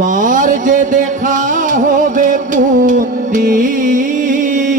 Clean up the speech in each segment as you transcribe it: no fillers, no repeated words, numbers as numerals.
আবার যে দেখা হবে কোন দিন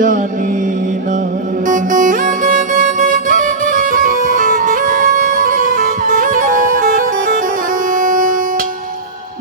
জানি না।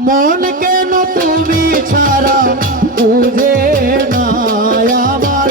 মন কেন তুমি ছাড়া বুঝে না আমার,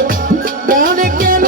মন কেন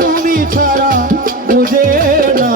তুমি ছাড়া বুঝে না।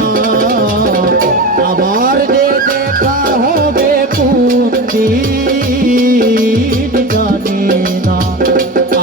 আবার যে দেখা হবে কোন দিন জানি না,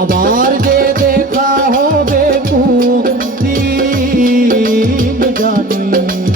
আবার যে দেখা হবে কোন দিন জানি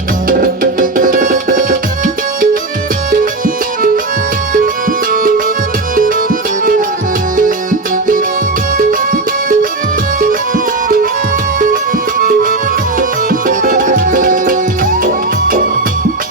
না।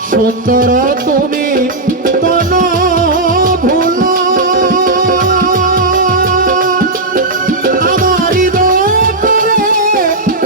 সুন্দর তুমি কোন ভুল আমার হৃদয় করে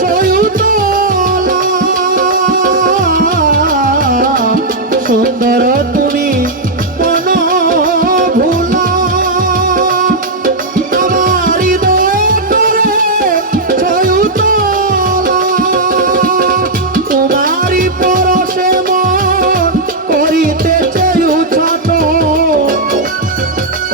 চয়ুতলা। সুন্দর তুমি কোন ভুল আমার হৃদয় করে চয়ুতলা। তোমারই পরশে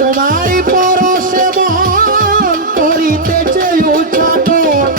তোমারি পরশে মন করিতেছে উচ্চাটন,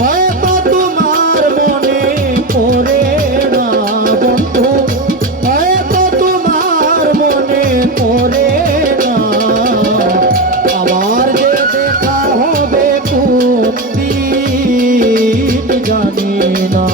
হয়তো তোমার মনে পড়ে না বন্ধু, হয়তো তোমার মনে পড়ে না। আবার যে দেখা হবে কোন দিন জানি না,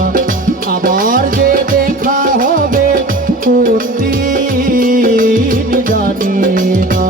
আবার যে দেখা হবে কোন দিন জানি না।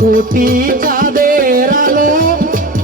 কোটি চাঁদের আলো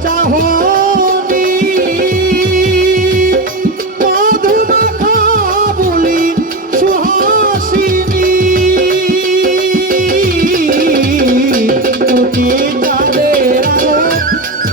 চাহনি, মধুমাখা বলি সুহাসিনী। কোটি চাঁদের আলো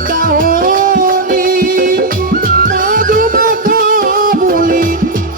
চাহনি, মধুমাখা বলি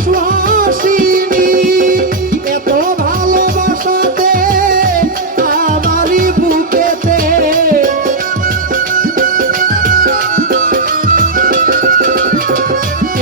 সুহাসিনী। এত ভালোবাসাতে আমারই বুকেতে,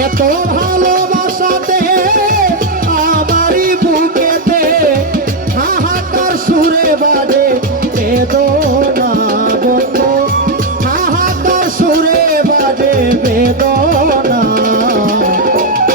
এত ভালোবাসাতে আমারই বুকেতে হাহাকার সুরে বাজে বেদনা বন্ধু, হাহাকার সুরে বাজে বেদনা।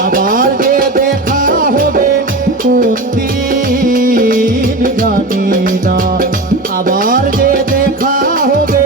আবার যে দেখা হবে কোন দিন জানি না, আবার যে দেখা হবে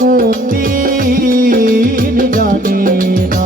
কোন দিন জানি না।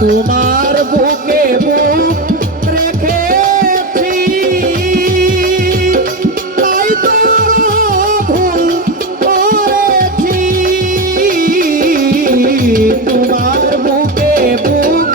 তোমার বুকে বুক রেখেছি, তাই তো ভুল করেছি। তোমার বুকে বুক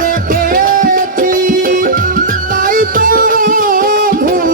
রেখেছি, তাই তো ভুল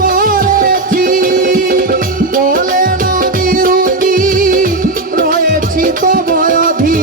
করেছি। বলেন আমি রুটি রয়েছি তো বয়ধি,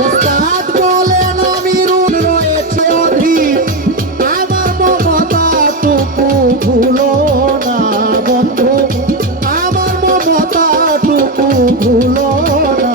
ওস্তাদ বলেন আমি রুণ রয়েছে অধীর। আমার মমতাটুকু ভুলো না বন্ধু, আমার মমতাটুকু ভুলো না।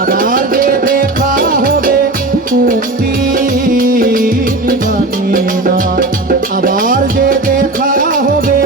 আবার যে দেখা হবে কোন দিন জানি না, আবার যে দেখা হবে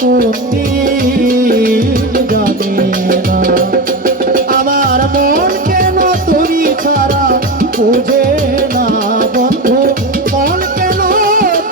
কোন দিন জানি না। আমার মন কেন তুমি ছাড়া বুঝে না বন্ধু, মন কেন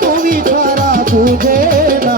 তুমি ছাড়া বুঝে না।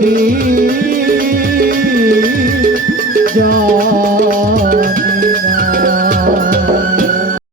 দিন